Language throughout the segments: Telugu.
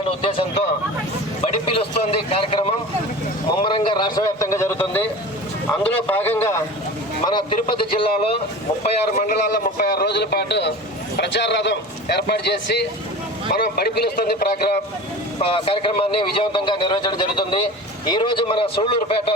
చేయాలనే ఉద్దేశంతో బడి పిలుస్తోంది కార్యక్రమం ముమ్మరంగా రాష్ట్ర వ్యాప్తంగా జరుగుతుంది. అందులో భాగంగా మన తిరుపతి జిల్లాలో 36 మండలాల్లో 36 రోజుల పాటు ప్రచార రథం ఏర్పాటు చేసి మనం బడి పిలుస్తుంది కార్యక్రమాన్ని విజయవంతంగా నిర్వహించడం జరుగుతుంది. ఈరోజు మన సూళ్లూరుపేట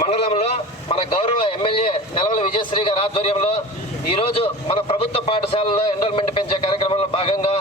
మండలంలో మన గౌరవ ఎమ్మెల్యే నెలవల విజయశ్రీ గారి ఆధ్వర్యంలో ఈరోజు మన ప్రభుత్వ పాఠశాలలో ఎన్రోల్మెంట్ పెంచే కార్యక్రమంలో భాగంగా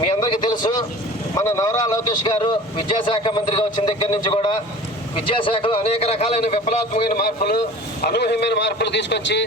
మీ అందరికీ తెలుసు, మన నవరా లోకేష్ గారు విద్యాశాఖ మంత్రిగా వచ్చిన దగ్గర నుంచి కూడా విద్యాశాఖలో అనేక రకాలైన విప్లవాత్మకమైన మార్పులు, అనూహ్యమైన మార్పులు తీసుకొచ్చి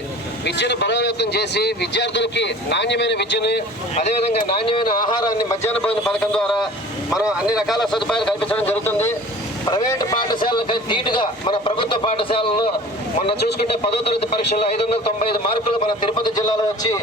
విద్యను బలోపేతం చేసి విద్యార్థులకి నాణ్యమైన విద్యను, అదేవిధంగా నాణ్యమైన ఆహారాన్ని మధ్యాహ్న భోజన పథకం ద్వారా మనం అన్ని రకాల సదుపాయాలు కల్పించడం జరుగుతుంది. ప్రైవేటు పాఠశాలలకు ధీటుగా మన ప్రభుత్వ పాఠశాలలో మొన్న చూసుకుంటే 10వ తరగతి పరీక్షల్లో 595 మార్కులు మన తిరుపతి జిల్లాలో వచ్చి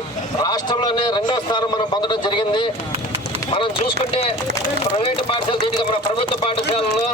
రాష్ట్రంలోనే 2వ స్థానం మనం పొందడం జరిగింది. మనం చూసుకుంటే ప్రైవేటు పాఠశాల ధీటుగా మన ప్రభుత్వ పాఠశాలలో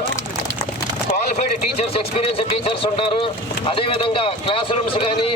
క్వాలిఫైడ్ టీచర్స్, ఎక్స్పీరియన్స్ టీచర్స్ ఉంటారు. అదేవిధంగా క్లాస్ రూమ్స్ కానీ,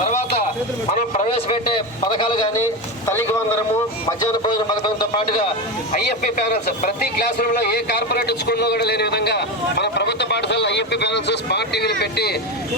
తర్వాత మనం ప్రవేశపెట్టే పథకాలు కానీ, తల్లికి వందనము, మధ్యాహ్న భోజన పథకంతో పాటుగా ఐఎఫ్పి ప్యానల్స్ ప్రతి క్లాస్ రూమ్లో ఏ కార్పొరేట్ స్కూల్లో కూడా లేని విధంగా మన ప్రభుత్వ పాఠశాలలో ఐఎఫ్పి ప్యానల్స్, స్మార్ట్ టీవీలు పెట్టి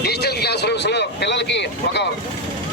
డిజిటల్ క్లాస్ రూమ్స్లో పిల్లలకి ఒక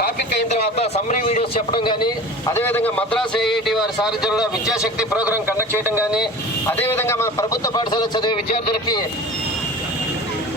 టాపిక్ అయిన తర్వాత సమ్మరీ వీడియోస్ చెప్పడం కానీ, అదేవిధంగా మద్రాసు ఐఐటి వారి సారథ్యంలో విద్యాశక్తి ప్రోగ్రాం కండక్ట్ చేయడం కానీ, అదేవిధంగా మన ప్రభుత్వ పాఠశాలలో చదివే విద్యార్థులకి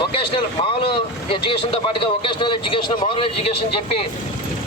వొకేషనల్ మామూలు ఎడ్యుకేషన్తో పాటుగా వొకేషనల్ ఎడ్యుకేషన్, మోరల్ ఎడ్యుకేషన్ చెప్పి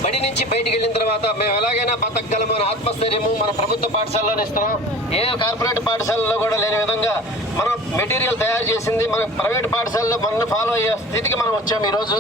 బడి నుంచి బయటికి వెళ్ళిన తర్వాత మేము ఎలాగైనా బతకగలము అనే ఆత్మస్థైర్యము మన ప్రభుత్వ పాఠశాలలోనే ఇస్తున్నాం. ఏ కార్పొరేట్ పాఠశాలలో కూడా లేని విధంగా మనం మెటీరియల్ తయారు చేసింది మన ప్రైవేట్ పాఠశాలలో మనం ఫాలో అయ్యే స్థితికి మనం వచ్చాము. ఈరోజు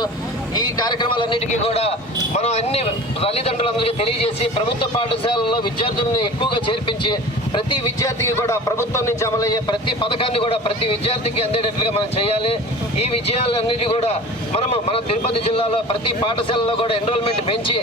ఈ కార్యక్రమాలన్నిటికీ కూడా మనం అన్ని తల్లిదండ్రులందరికీ తెలియజేసి ప్రభుత్వ పాఠశాలలో విద్యార్థులను ఎక్కువగా చేర్పించి ప్రతి విద్యార్థికి కూడా ప్రభుత్వం నుంచి అమలయ్యే ప్రతి పథకాన్ని కూడా ప్రతి విద్యార్థికి అందేటట్లుగా మనం చేయాలి. ఈ విజయాలన్నిటి కూడా మనము మన తిరుపతి జిల్లాలో ప్రతి పాఠశాలలో కూడా ఎన్రోల్మెంట్ పెంచి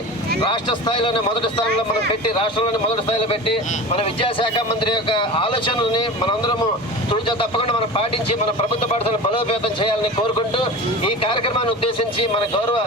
రాష్ట్ర స్థాయిలోనే మొదటి స్థానంలో మనం పెట్టి, రాష్ట్రంలోనే మొదటి స్థాయిలో పెట్టి మన విద్యాశాఖ మంత్రి యొక్క ఆలోచనల్ని మనందరము తూచా తప్పకుండా మనం పాటించి మన ప్రభుత్వ పాఠశాలను బలోపేతం చేయాలని కోరుకుంటూ ఈ కార్యక్రమాన్ని ఉద్దేశించి మన గౌరవ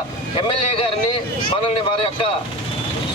ఎమ్మెల్యే గారిని మనల్ని వారి యొక్క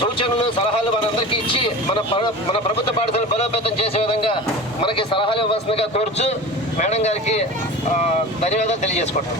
సూచనలు, సలహాలు మనందరికీ ఇచ్చి మన ప్రభుత్వ పాఠశాలను బలోపేతం చేసే విధంగా మనకి సలహాలు ఇవ్వాల్సిందిగా కోరుచు మేడం గారికి ధన్యవాదాలు తెలియజేసుకుంటాం.